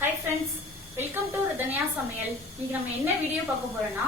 Hi friends, welcome to Rithanya Samayal. இன்னைக்கு நம்ம என்ன வீடியோ பார்க்க போறோம்னா,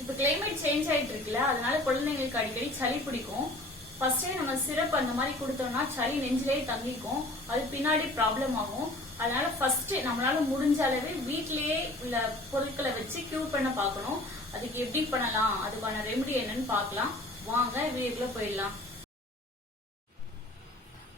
இப்போ கிளைமேட் சேஞ்ச் ஆயிட்டு இருக்குல்ல, அதனால குழந்தைங்களுக்கு அடிக்கடி சளி பிடிக்கும். ஃபர்ஸ்டே நம்ம சிரப் அந்த மாதிரி கொடுத்தோம்னா சளி நெஞ்சிலே தங்கிக்கும், அது பின்னாடி ப்ராப்ளம் ஆகும். அதனால ஃபர்ஸ்ட் நம்மளால முடிஞ்ச அளவு வீட்லயே உள்ள பொருட்களை வச்சு கியூர் பண்ண பார்க்கணும். அதுக்கு எப்படி பண்ணலாம், அதுக்கான ரெமெடி என்னன்னு பார்க்கலாம். வாங்க வீடியோக்குள்ள போயிடலாம்.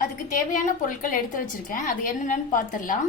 அதுக்கு தேவையான பொருட்கள் எடுத்து வச்சிருக்கேன். அது என்னென்னு பார்த்துடலாம்.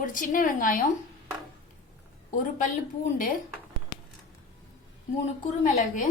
ஒரு சின்ன வெங்காயம், ஒரு பல்லு பூண்டு, 3 குறுமிளகு,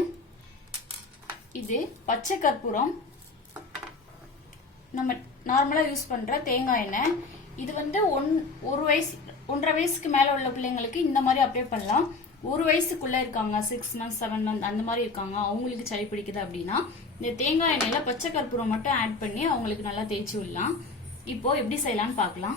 இது பச்சை கற்பூரம், நம்ம நார்மலா யூஸ் பண்ற தேங்காய் எண்ணெய். இது வந்து 1.5 வயசுக்கு மேல உள்ள பிள்ளைங்களுக்கு இந்த மாதிரி அப்ளை பண்ணலாம். 1 வயசுக்குள்ள இருக்காங்க, 6 months 7 months அந்த மாதிரி இருக்காங்க, அவங்களுக்கு சளி பிடிக்குது அப்படின்னா இந்த தேங்காய் எண்ணெயில பச்சை கற்பூரம் மட்டும் ஆட் பண்ணி அவங்களுக்கு நல்லா தேய்ச்சி விடலாம். இப்போ எப்படி செய்யலாம்னு பார்க்கலாம்.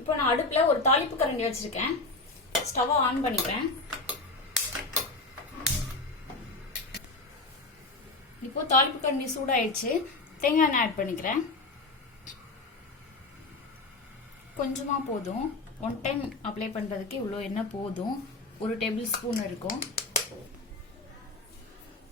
இப்போ நான் அடுப்புல ஒரு தாளிப்பு கரண்டி வச்சிருக்கேன். ஸ்டவ் ஆன் பண்ணிப்பேன். இப்போ தாளிப்பு கரண்டி சூடாயிடுச்சு. தேங்காய் எண்ணெய் ஆட் பண்ணிக்கிறேன். கொஞ்சமா போதும், 1 டைம் அப்ளை பண்றதுக்கு இவ்வளோ எண்ணெய் போதும். 1 டேபிள் ஸ்பூன் இருக்கும்.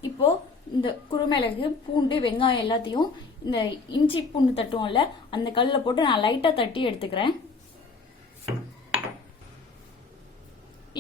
இப்போ இந்த குறுமிளகு, பூண்டு, வெங்காயம் எல்லாத்தையும் இந்த இஞ்சி பூண்டு தட்டுவோம்ல அந்த கல்லில் போட்டு நான் லைட்டா தட்டி எடுத்துக்கிறேன்.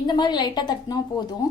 இந்த மாதிரி லைட்டா தட்டினா போதும்.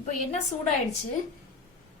இப்போ எண்ணெய் சூடாயிடுச்சு.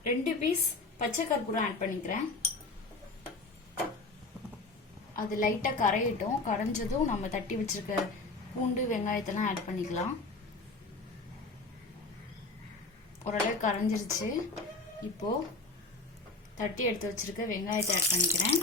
2 பீஸ் பச்சை கற்பூரம் ஆட் பண்ணிக்கிறேன். அது லைட்டா கரையட்டும். கரைஞ்சதும் நம்ம தட்டி வச்சிருக்க பூண்டு, வெங்காயத்தெல்லாம் ஆட் பண்ணிக்கலாம். ஓரளவு கரைஞ்சிருச்சு. இப்போ தட்டி எடுத்து வச்சிருக்க வெங்காயத்தை ஆட் பண்ணிக்கிறேன்.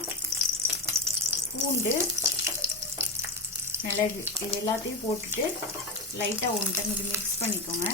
பூண்டு, மிளகு இது எல்லாத்தையும் போட்டுட்டு லைட்டா 1 டைம் இது மிக்ஸ் பண்ணிக்கோங்க.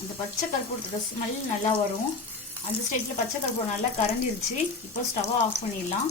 அந்த பச்சை கற்பூரத்தோட ஸ்மெல் நல்லா வரும். அந்த ஸ்டேஜ்ல பச்சை கற்பூரம் நல்லா கரைஞ்சிருச்சு. இப்போ ஸ்டவ் ஆஃப் பண்ணிடலாம்.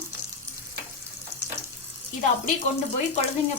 இதை அப்படியே கொண்டு போய் குழந்தைங்க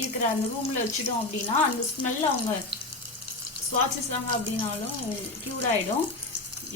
இருக்கிற அந்த ரூம்ல வச்சுட்டோம் அப்படின்னா அந்த ஸ்மெல் அவங்க சுவாசிச்சாங்க அப்படின்னாலும் கியூர் ஆயிடும்.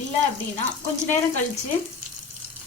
இல்லை அப்படின்னா கொஞ்ச நேரம் கழிச்சு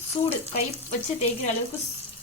சூடு கை வச்சு தேய்க்கிற அளவுக்கு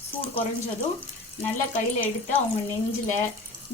சூடு குறைஞ்சதும் நல்லா கையில எடுத்து அவங்க நெஞ்சில,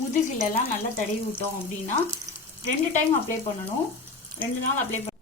முதுகிலெல்லாம் நல்லா தடவி விட்டோம் அப்படின்னா 2 டைம் அப்ளை பண்ணணும். 2 நாள் அப்ளை பண்ண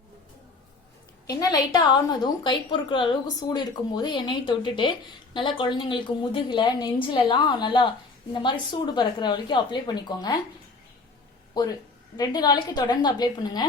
எண்ணெய் லைட்டா ஆனதும் கை பொறுக்கிற அளவுக்கு சூடு இருக்கும்போது எண்ணெயை தொட்டுட்டு நல்லா குழந்தைங்களுக்கு முதுகுல, நெஞ்சில எல்லாம் நல்லா இந்த மாதிரி சூடு பறக்கிற வரைக்கும் அப்ளை பண்ணிக்கோங்க. ஒரு 2 நாளைக்கு தொடர்ந்து அப்ளை பண்ணுங்க.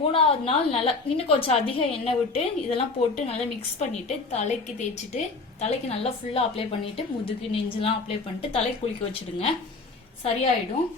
3ஆவது நாள் நல்லா இன்னும் கொஞ்சம் அதிக எண்ணெய் விட்டு இதெல்லாம் போட்டு நல்லா மிக்ஸ் பண்ணிட்டு தலைக்கு தேய்ச்சிட்டு தலைக்கு நல்லா ஃபுல்லா அப்ளை பண்ணிட்டு முதுகு, நெஞ்செல்லாம் அப்ளை பண்ணிட்டு தலைக்கு குளிக்க வச்சிடுங்க. சரியாயிடும்.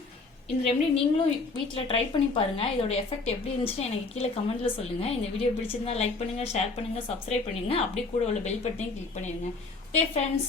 இந்த ரெமெடி நீங்களும் வீட்டில் ட்ரை பண்ணி பாருங்க. இதோட எஃபெக்ட் எப்படி இருந்துச்சுன்னு எனக்கு கீழே கமெண்ட்ல சொல்லுங்க. இந்த வீடியோ பிடிச்சிருந்தா லைக் பண்ணுங்க, ஷேர் பண்ணுங்க, சப்ஸ்கிரைப் பண்ணுங்க. அப்படியே கூட உள்ள பெல் பட்டனையும் கிளிக் பண்ணிடுங்க. Okay friends.